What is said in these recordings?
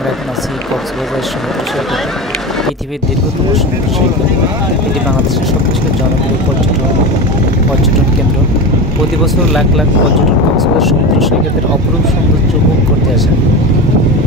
আমরা এখন আছি কক্সবাজার সমুদ্র সৈকতে। পৃথিবীর দীর্ঘতম সমুদ্র সৈকত, এটি বাংলাদেশের সবচেয়ে জনপ্রিয় পর্যটন কেন্দ্র। প্রতি বছর লাখ লাখ পর্যটক কক্সবাজার সমুদ্র সৈকতের অপরূপ সৌন্দর্য উপভোগ করতে আসেন।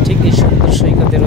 ঠিক এই সমুদ্র সৈকতে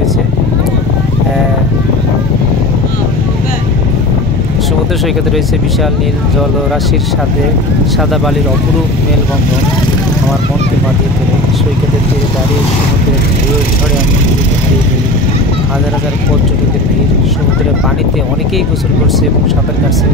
রয়েছে বিশাল নীল জলরাশির সাথে সাদা বালির অপরূপ মেলবন্ধন আমার মনকে মাতিয়ে তোলে। সৈকতের তীরে দাঁড়িয়ে সমুদ্রের ঢেউয়ের ঝড়ে আমি হারিয়ে ফেলি। হাজার হাজার পর্যটকের ভিড়, সমুদ্রের পানিতে অনেকেই গোসল করছে এবং সাঁতার কাটছে।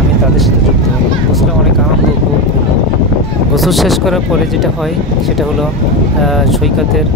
আমি তাদের সাথে যুক্ত হলাম, গোসলে অনেক আনন্দ উপভোগ করলাম। গোসল শেষ করার পরে যেটা হয় সেটা হলো সৈকতের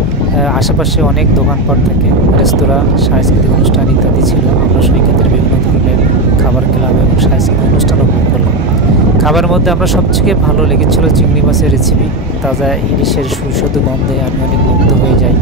আশেপাশে অনেক দোকানপাট থাকে, রেস্তোরাঁ, সাংস্কৃতিক অনুষ্ঠান ইত্যাদি ছিল। আমরা সৈকতের বিভিন্ন ধরনের খাবার খেলাম এবং সাংস্কৃতিক অনুষ্ঠান উপভোগ করলাম। খাবারের মধ্যে আমরা সবথেকে ভালো লেগেছিল চিংড়ি মাছের রেসিপি। তাজা ইলিশের সুস্বাদু গন্ধে আমি অনেক মুগ্ধ হয়ে যাই।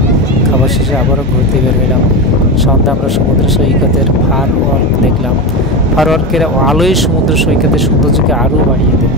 খাবার শেষে আবারও ঘুরতে বের হলাম। সন্ধ্যা আমরা সমুদ্র সৈকতের ফায়ার ওয়ার্ক দেখলাম। ফায়ার ওয়ার্কের আলোয় সমুদ্র সৈকতের সৌন্দর্যকে আরও বাড়িয়ে দেয়।